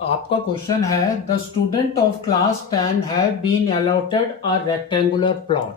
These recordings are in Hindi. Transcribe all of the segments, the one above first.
आपका क्वेश्चन है the student of class 10 have been allotted a rectangular plot.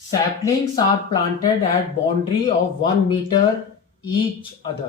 Saplings are planted at boundary of 1 meter each other.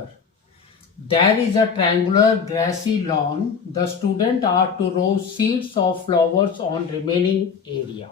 There is a triangular grassy lawn. The student are to row seeds of flowers on remaining area.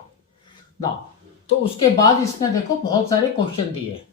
Now, तो उसके बाद इसने देखो बहुत सारे क्वेश्चन दिए.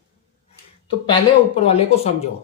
तो पहले ऊपर वाले को समझो.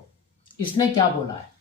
इसने क्या बोला है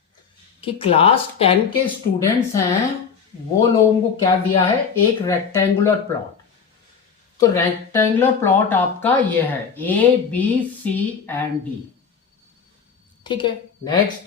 कि क्लास 10 के स्टूडेंट्स हैं, वो लोगों को क्या दिया है, एक रेक्टेंगुलर प्लॉट. तो रेक्टेंगुलर प्लॉट आपका ये है A B C and D. ठीक है. Next,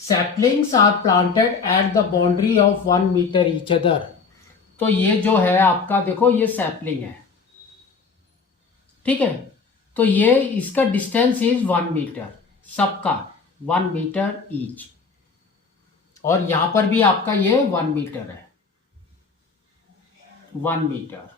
saplings are planted at the boundary of 1 metre each other. तो ये जो है आपका देखो ये सैपलिंग है. ठीक है. तो ये इसका डिस्टेंस इज 1 मीटर, सबका 1 मीटर ईच. और यहां पर भी आपका ये 1 मीटर है, 1 मीटर.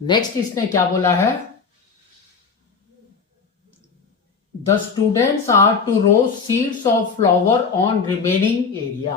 नेक्स्ट इसने क्या बोला है, the students are to row seeds of flower on remaining area.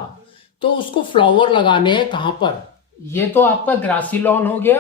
तो उसको फ्लावर लगाने हैं कहां पर, ये तो आपका ग्रासी लॉन हो गया.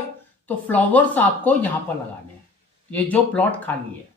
तो फ्लावर्स आपको यहां पर लगाने हैं, ये जो प्लॉट खाली है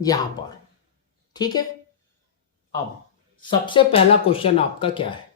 यहां पर. ठीक है. अब सबसे पहला क्वेश्चन आपका क्या है,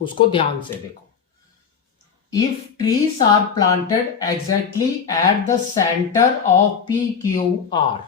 उसको ध्यान से देखो. If trees are planted exactly at the center of PQR,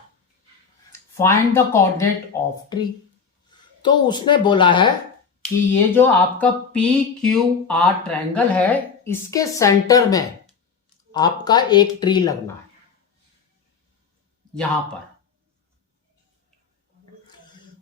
find the coordinate of tree. तो उसने बोला है कि ये जो आपका PQR ट्रायंगल है, इसके सेंटर में आपका एक ट्री लगना है यहां पर.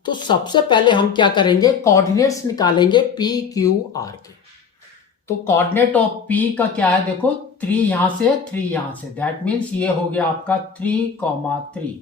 तो सबसे पहले हम क्या करेंगे, कोऑर्डिनेट्स निकालेंगे PQR के. तो कोऑर्डिनेट ऑफ पी का क्या है, देखो 3 यहां से 3 यहां से, दैट मीन्स ये हो गया आपका 3,3.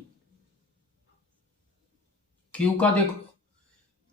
क्यू का देखो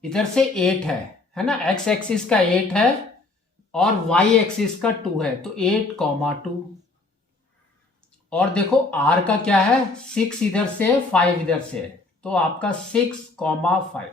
इधर से 8 है ना, एक्स एक्सिस का 8 है और वाई एक्सिस का 2 है, तो 8,2. और देखो आर का क्या है, 6 इधर से 5 इधर से, तो आपका 6,5.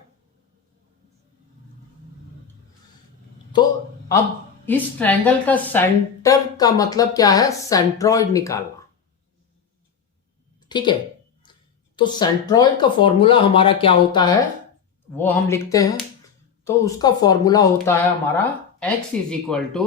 तो अब इस ट्रायंगल का सेंटर का मतलब क्या है, सेंट्रॉइड निकालना. ठीक है. तो सेंट्रॉइड का फॉर्मूला हमारा क्या होता है, वो हम लिखते हैं. तो उसका फॉर्मूला होता है हमारा x is equal to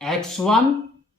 x1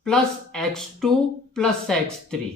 plus x2 plus x3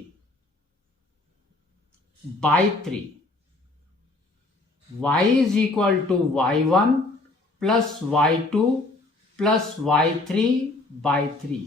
by 3. y is equal to y1 plus y2 plus y3 by 3.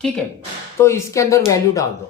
ठीक है. तो इसके अंदर वैल्यू डाल दो.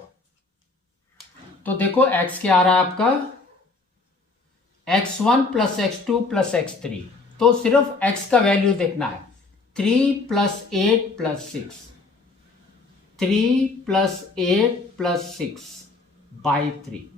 तो देखो x क्या आ रहा है आपका, x1 plus x2 plus x3. तो सिर्फ x का वैल्यू देखना है, 3 plus 8 plus 6, 3 plus 8 plus 6 by 3.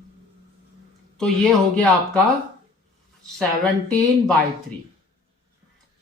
तो ये हो गया आपका 17/3.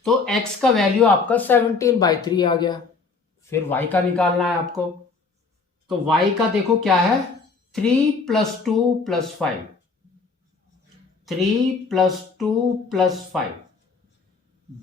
तो x का वैल्यू आपका 17/3 आ गया. फिर y का निकालना है आपको. तो y का देखो क्या है, 3 plus 2 plus 5, 3 plus 2 plus 5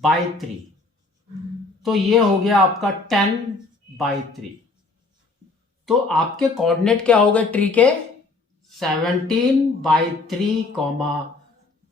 by 3. तो ये हो गया आपका 10/3. तो आपके कोऑर्डिनेट क्या हो गए ट्री के, 17/3,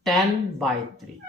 10/3.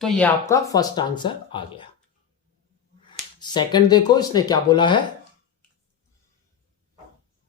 तो ये आपका फर्स्ट आंसर आ गया. सेकंड देखो इसने क्या बोला है,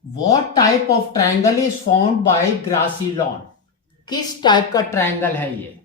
what type of triangle is found by grassy lawn. किस टाइप का ट्रायंगल है ये.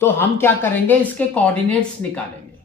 तो हम क्या करेंगे, इसके कोऑर्डिनेट्स निकालेंगे.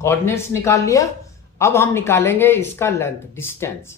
कोऑर्डिनेट्स निकाल लिया. अब हम निकालेंगे इसका लेंथ, डिस्टेंस.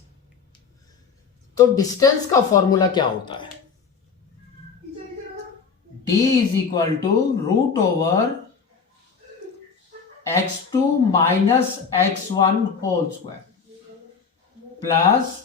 तो डिस्टेंस का फॉर्मूला क्या होता है, d is equal to root over x2 minus x1 whole square plus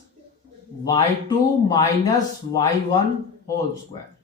y2 minus y1 whole square.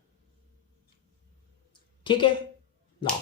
ठीक है. नाउ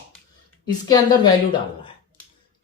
इसके अंदर वैल्यू डालना है.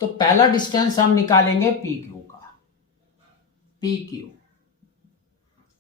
तो पहला डिस्टेंस हम निकालेंगे PQ का, PQ.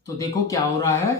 तो देखो क्या हो रहा है,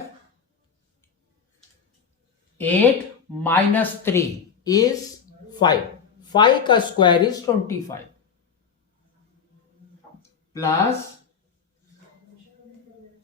8 minus 3 is 5. 5 का square is 25 plus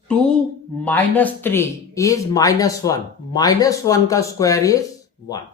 2 minus 3 is -1. -1 का स्क्वायर इज 1.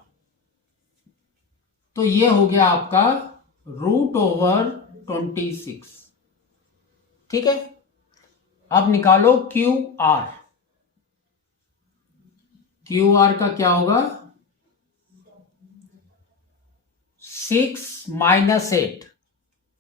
तो ये हो गया आपका √26. ठीक है. अब निकालो QR. QR का क्या होगा? 6 minus 8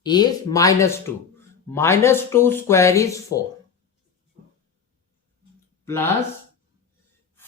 is -2. -2 square is 4. Plus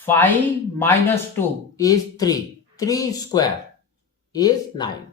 5 minus 2 is 3. 3 square is 9.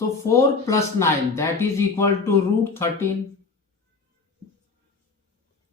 तो 4 plus 9 that is equal to √13.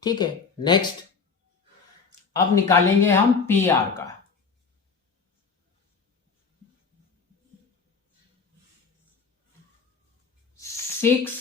ठीक है. नेक्स्ट अब निकालेंगे हम PR का. Six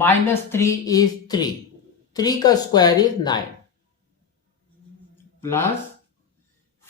minus 3 is 3. 3 का square is 9. Plus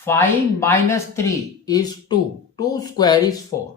5 minus 3 is 2. 2 square is 4.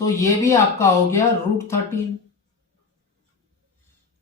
तो ये भी आपका हो गया √13.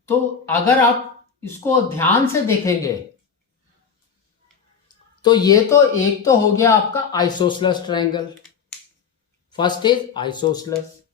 तो अगर आप इसको ध्यान से देखेंगे तो ये तो एक तो हो गया आपका isosceles triangle. First is isosceles.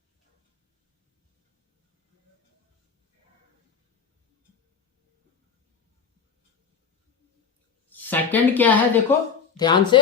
Second क्या है देखो ध्यान से.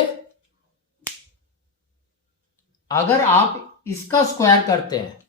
अगर आप इसका स्क्वायर करते हैं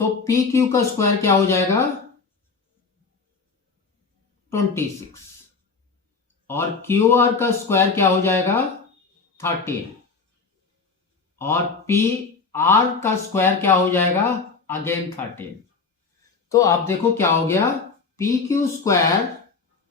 तो PQ का स्क्वायर क्या हो जाएगा? 26. और QR का स्क्वायर क्या हो जाएगा? 13. और PR का स्क्वायर क्या हो जाएगा? अगेन 13. तो आप देखो क्या हो गया? PQ square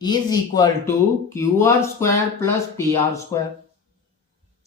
is equal to QR square plus PR square,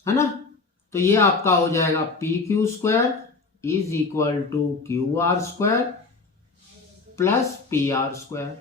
है ना. तो ये आपका हो जाएगा PQ square is equal to QR square plus PR square.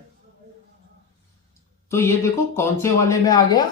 तो ये देखो कौन से वाले में आ गया?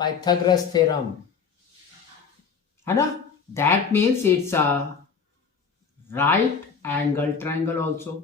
पाइथागोरस थ्योरम, है ना. That means it's a right angle triangle also.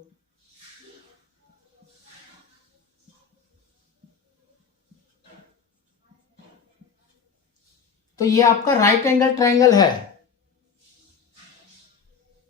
तो ये आपका राइट एंगल ट्रायंगल है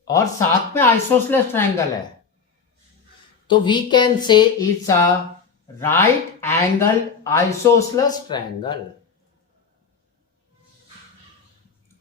और साथ में आइसोसेलेस ट्रायंगल है. तो we can say it's a right angle isosceles triangle.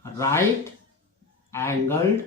Right angled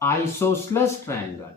isosceles triangle.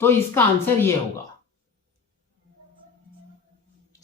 तो इसका आंसर ये होगा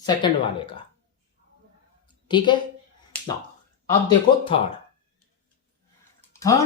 सेकंड वाले का. ठीक है ना. अब देखो थर्ड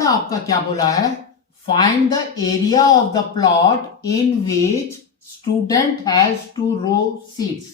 आपका क्या बोला है? Find the area of the plot in which student has two row seats.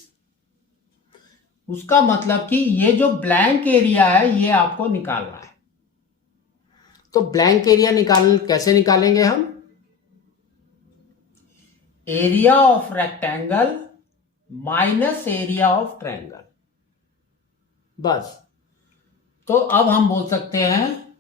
उसका मतलब कि ये जो ब्लैंक एरिया है ये आपको निकालना है. तो ब्लैंक एरिया कैसे निकालेंगे हम? Area of rectangle minus area of triangle. बस. तो अब हम बोल सकते हैं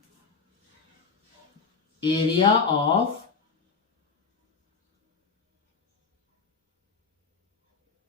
area of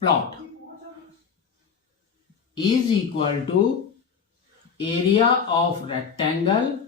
plot is equal to area of rectangle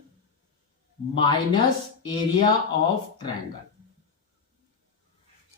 minus area of triangle.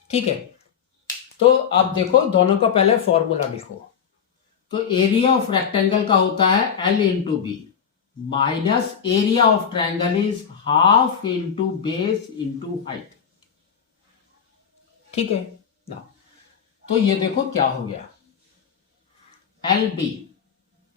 ठीक है. तो अब देखो दोनों का पहले फॉर्मूला लिखो. तो एरिया ऑफ रेक्टेंगल का होता है L into B minus area of triangle is half into base into height. ठीक है ना. तो ये देखो क्या हो गया LB.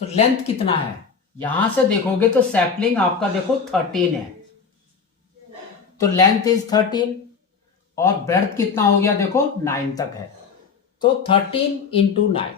तो लेंथ कितना है? यहां से देखोगे तो सैपलिंग आपका देखो 13 है. तो लेंथ इज 13 और ब्रेड्थ कितना हो गया देखो 9 तक है. तो 13 इंटू 9.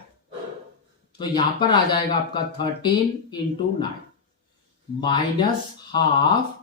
तो यहां पर आ जाएगा आपका 13 into 9 minus half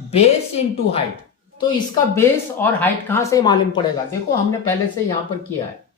base into height, तो इसका बेस और हाइट कहां से मालूम पड़ेगा? देखो हमने पहले से यहां पर किया है,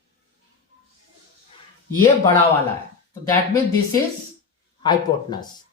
ये बड़ा वाला है, तो that mean this is hypotenuse,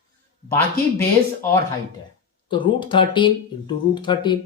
बाकी बेस और हाइट है, तो √13 इंटू √13,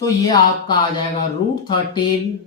तो ये आपका आ जाएगा √13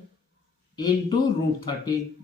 इंटू √13,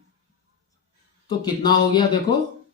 तो कितना हो गया देखो,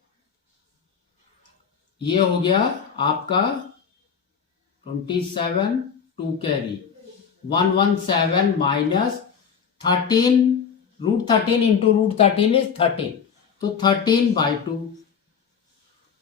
ये हो गया आपका 27, 2 कैरी 117 माइनस 13, √13 इंटू √13 इज 13, तो 13/2।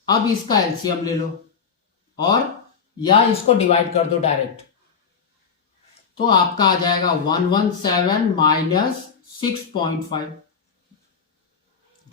अब इसका एलसीएम ले लो और या इसको डिवाइड कर दो डायरेक्ट, तो आपका आ जाएगा 117 minus 6.5,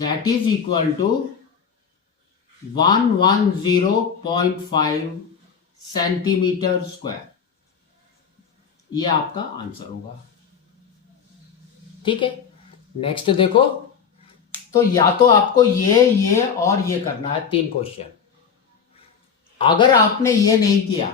that is equal to 110.5 centimetre square. ये आपका आंसर होगा। ठीक है, नेक्स्ट देखो, तो या तो आपको ये और ये करना है, 3 क्वेश्चन। अगर आपने ये नहीं किया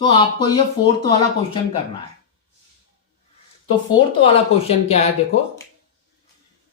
तो आपको ये 4th वाला क्वेश्चन करना है। तो 4th वाला क्वेश्चन क्या है देखो,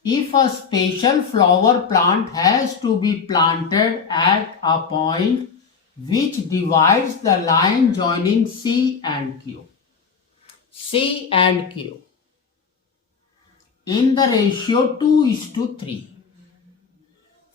if a special flower plant has to be planted at a point which divides the line joining C and Q in the ratio 2:3,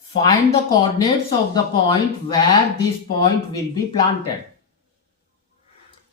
find the coordinates of the point where this point will be planted।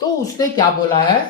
तो उसने क्या बोला है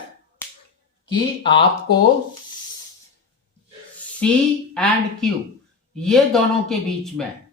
कि आपको C एंड Q ये दोनों के बीच में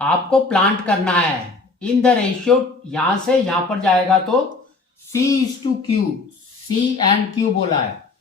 आपको प्लांट करना है इन द रेशियो, यहां से यहां पर जाएगा तो C/Q, C एंड Q बोला है,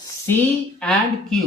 C and Q,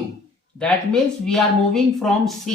that means we are moving from C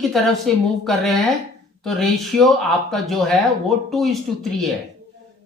की तरफ से मूव कर रहे हैं, तो रेशियो आपका जो है वो 2:3 है,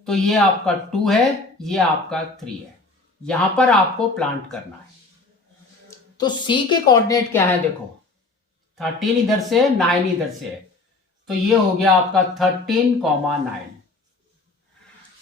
तो ये आपका 2 है, ये आपका 3 है, यहां पर आपको प्लांट करना है। तो C के कोऑर्डिनेट क्या है देखो, 13 इधर से 9 इधर से है, तो ये हो गया आपका 13,9।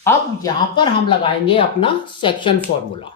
अब यहां पर हम लगाएंगे अपना सेक्शन फॉर्मूला।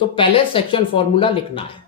तो पहले सेक्शन फॉर्मूला लिखना है,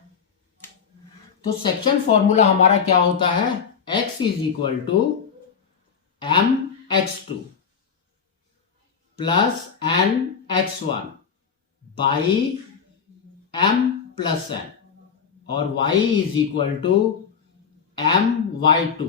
तो सेक्शन फॉर्मूला हमारा क्या होता है, x is equal to mx2 plus nx1 by m plus n, और y is equal to my2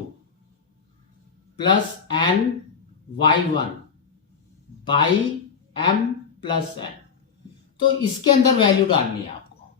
plus ny1 by m plus n। तो इसके अंदर वैल्यू डालनी है आपको।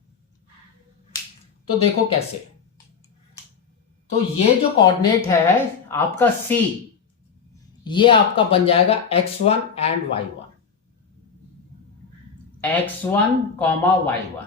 तो देखो कैसे, तो ये जो कोऑर्डिनेट है आपका C, ये आपका बन जाएगा x1 and y1, x1, y1,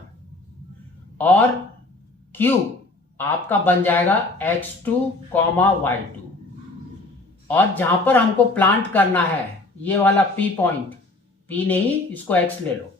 और Q आपका बन जाएगा x2, y2, और जहां पर हमको प्लांट करना है ये वाला P पॉइंट, P नहीं इसको x ले लो,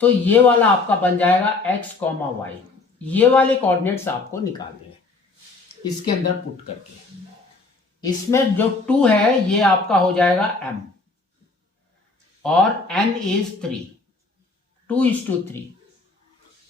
तो ये वाला आपका बन जाएगा x, y। ये वाले कोऑर्डिनेट्स आपको निकालने हैं इसके अंदर पुट करके। इसमें जो 2 है ये आपका हो जाएगा m, और n इज 3, 2:3।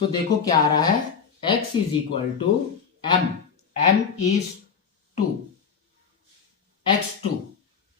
तो देखो क्या आ रहा है, x is equal to m is 2, x2,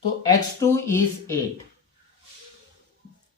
तो x2 इज 8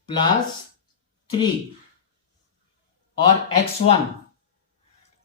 प्लस 3, और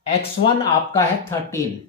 x1 आपका है 13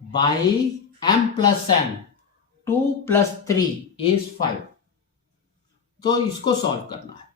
by m plus n, 2 plus 3 is 5। तो इसको सॉल्व करना है,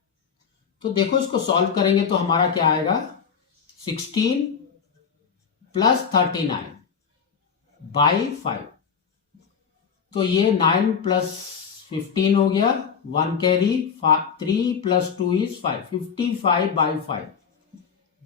तो देखो इसको सॉल्व करेंगे तो हमारा क्या आएगा, 16 प्लस 39 बाई 5, तो ये 9 प्लस 15 हो गया, 1 carry, 3 plus 2 is 5, 55 by 5,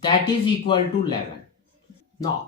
that is equal to 11। नौ,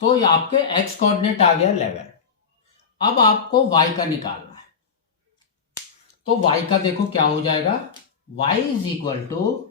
तो ये आपके x कोऑर्डिनेट आ गया 11। अब आपको y का निकालना है, तो y का देखो क्या हो जाएगा, y is equal to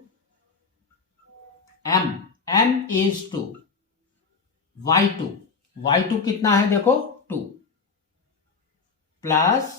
m is 2, y2, y2 कितना है देखो 2 प्लस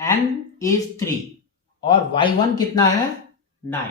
n इज 3 और y1 कितना है 9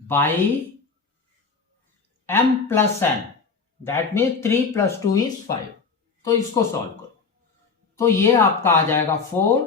by m plus n that mean 3 plus 2 is 5। तो इसको सॉल्व करो तो ये आपका आ जाएगा 4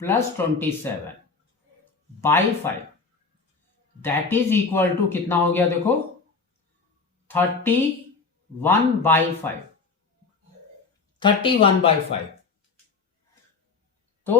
plus 27 by 5 that is equal to कितना हो गया देखो 31 बाई 5 31 बाई 5। तो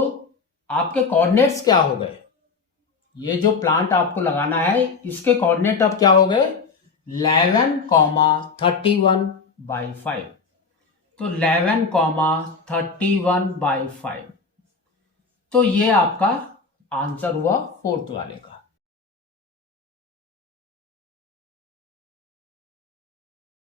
आपके कोऑर्डिनेट्स क्या हो गए, ये जो प्लांट आपको लगाना है इसके कोऑर्डिनेट अब क्या हो गए 11, 31 बाई 5। तो 11, 31 बाई 5। तो ये आपका आंसर हुआ फोर्थ वाले का।